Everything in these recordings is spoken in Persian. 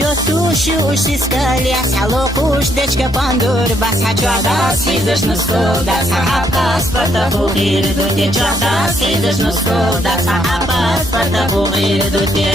Eu tu și uși scălia Сяло куш дечка пандур Бас хачуада сидаш на стол Да сахапа спарта бухир дуте Чуада сидаш на стол Да сахапа спарта бухир дуте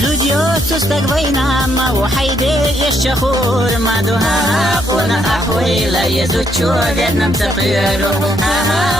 Зудиоцус так война Мау хайде еще хур Мадуха Хуна ахуила Езучу верном цапыру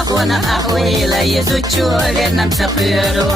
Хуна ахуила Езучу верном цапыру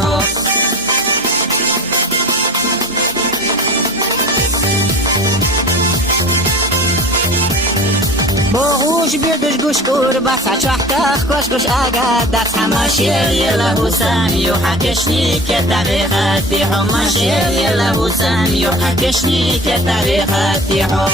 بوغوش بیردش گوش کور بسا چوحتاخ کش گوش آگا دست هماشیر یلا حسام یو حکشنی که تاریخاتی هماشیر یلا حسام یو حکشنی که تاریخاتی هم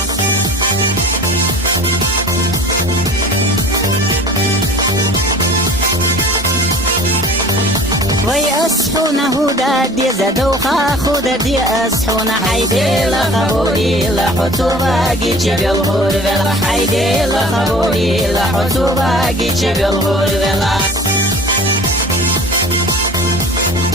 وي أصحونا هودا دي زدوخا خودا دي أصحونا حيدي لخبوري لحطوبا جيتش بالغور بلا حيدي لخبوري لحطوبا جيتش بالغور بلا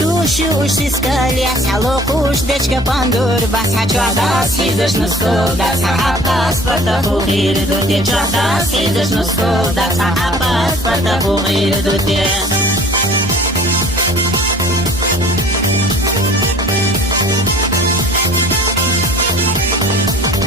Туши уши скаlia Сяло куш дечка пандур Бас хачуада сидаш на стол Да сахапа спарта бухир дуте Чуада сидаш на стол Да сахапа спарта бухир дуте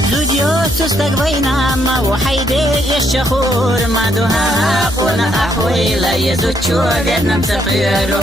Зудиоцус так война Мау хайде еще хур Мадуха Хуна ахуила Езучу верном цапыру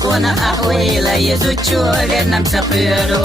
Хуна ахуила Езучу верном цапыру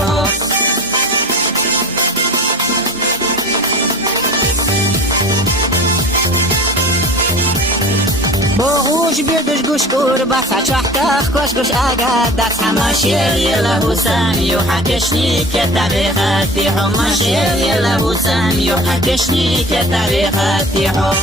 بوغوش بیردش گوش کور بسا چوحتاخ کش گوش آگا دست هماشیر یلا حسام یو حکشنی که تاریخاتی هماشیر یلا حسام یو حکشنی که تاریخاتی هم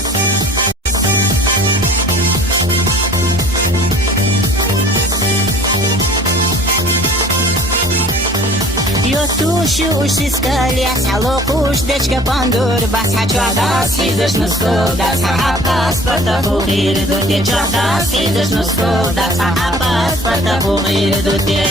Eu tu și uși scălia Сяло куш дечка пандур Бас хачуада сидаш на стол Да сахапа спарта бухир дуте Чуада сидаш на стол Да сахапа спарта бухир дуте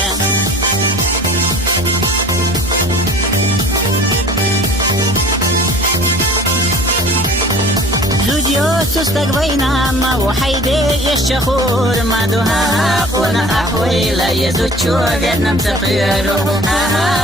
Зудиоцус так война Мау хайде еще хур Мадуха Хуна ахуила Езучу верном цапыру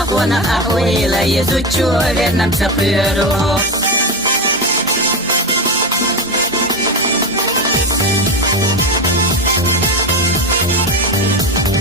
Хуна ахуила Езучу верном цапыру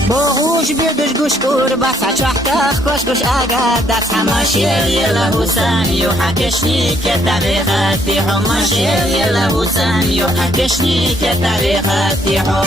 بوغوش بیردش گوش کور بسا چوحتاخ کش گوش آگا دست هماشیر یلا حسام یو حکشنی که تاریخاتی هماشیر یلا حسام یو حکشنی که تاریخاتی هم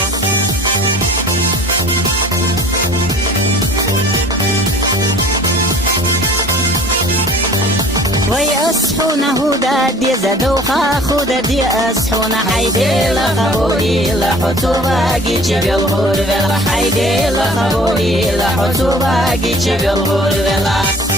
وي أصحونا هودا دي زدوخا خودا دي أصحونا حيدي لخبوري لحطوبا جيتش بالغور بلا حيدي لخبوري لحطوبا جيتش بالغور بلا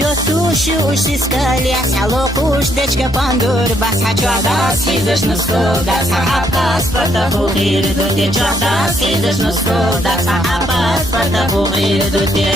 Eu tu și uși scălia Сяло куш дечка пандур Бас хачуада сидаш на стол Да сахапа спарта бухир дуте Чуада сидаш на стол Да сахапа спарта бухир дуте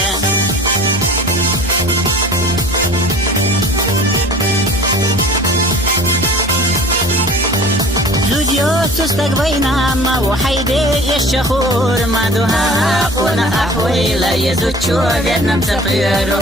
Зудиоцус так война Мау хайде еще хур Мадуха Хуна ахуила Езучу верном цапыру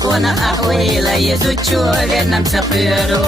Хуна ахуила Езучу верном цапыру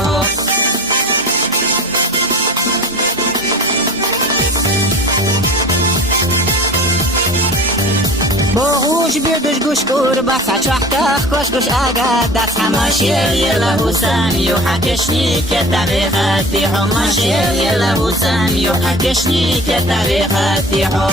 Богу باوش بیدش گوش کور بسا چوحتاخ کش گوش آگا دست هماشیر یله سامی و حکشنی که طریقتی هماشیر یله سامی و حکشنی که طریقتی هم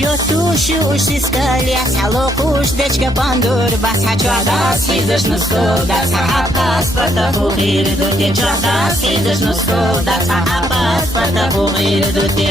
Йотуші усі скалі, сало куш, дечка пандур, баса чорда, сізеш на стол, да сахапа, спорта хугір, дуті чорда, сізеш на стол, да сахапа, спорта хугір, дуті.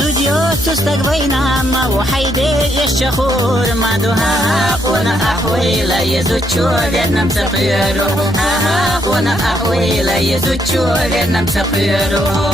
زوديو سستك بينما وحيدي يشخور ما دوها قونا أحويلا يزوتشو غيرنا مسقيرو ها قونا أحويلا يزوتشو غيرنا مسقيرو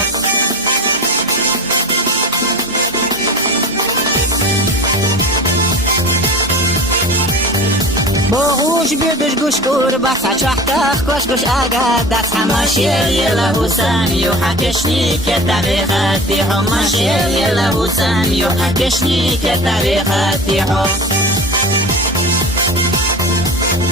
باوش بیدش گوش کور بسا چوحتاخ کش گوش آگا دست هماشیر یله سامی و حکشنی که طریقتی هماشیر یله سامی و حکشنی که طریقتی هم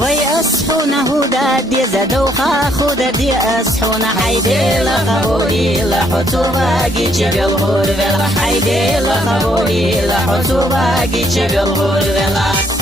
وی اسحونا هودا دی زدوخا خودا دی اسحونا حیدی لخبولی لحطوباگی چه بالغور ولا حیدی لخبولی لحطوباگی چه بالغور ولا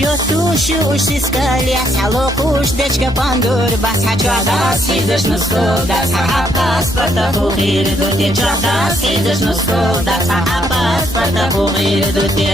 Йотуші усі скалі, сало куш, дечка пандур, баса чорда, сізеш на стол, да сахапа, спорта хугір, дуті чорда, сізеш на стол, да сахапа, спорта хугір, дуті.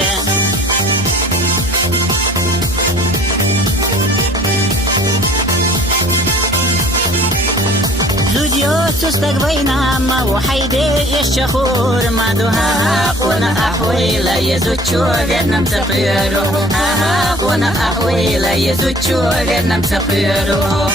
زوديو سستك بينما وحيدي يشخور ما دوها قونا أحويلا يزوتشو غيرنا مسقيرو ها قونا أحويلا يزوتشو غيرنا مسقيرو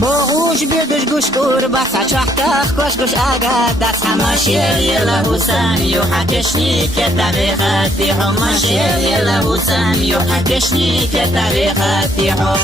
باوش بیدش گوش کور بسا چوحتاخ کش گوش آگا دست هماشیر یله سامی و حکشنی که طریقتی هماشیر یله سامی و حکشنی که طریقتی هم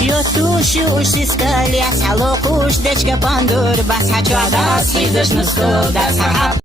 Йотуші усі скалі, сало куш, дечка пандур, баса чорда, сізеш на стол, да сахап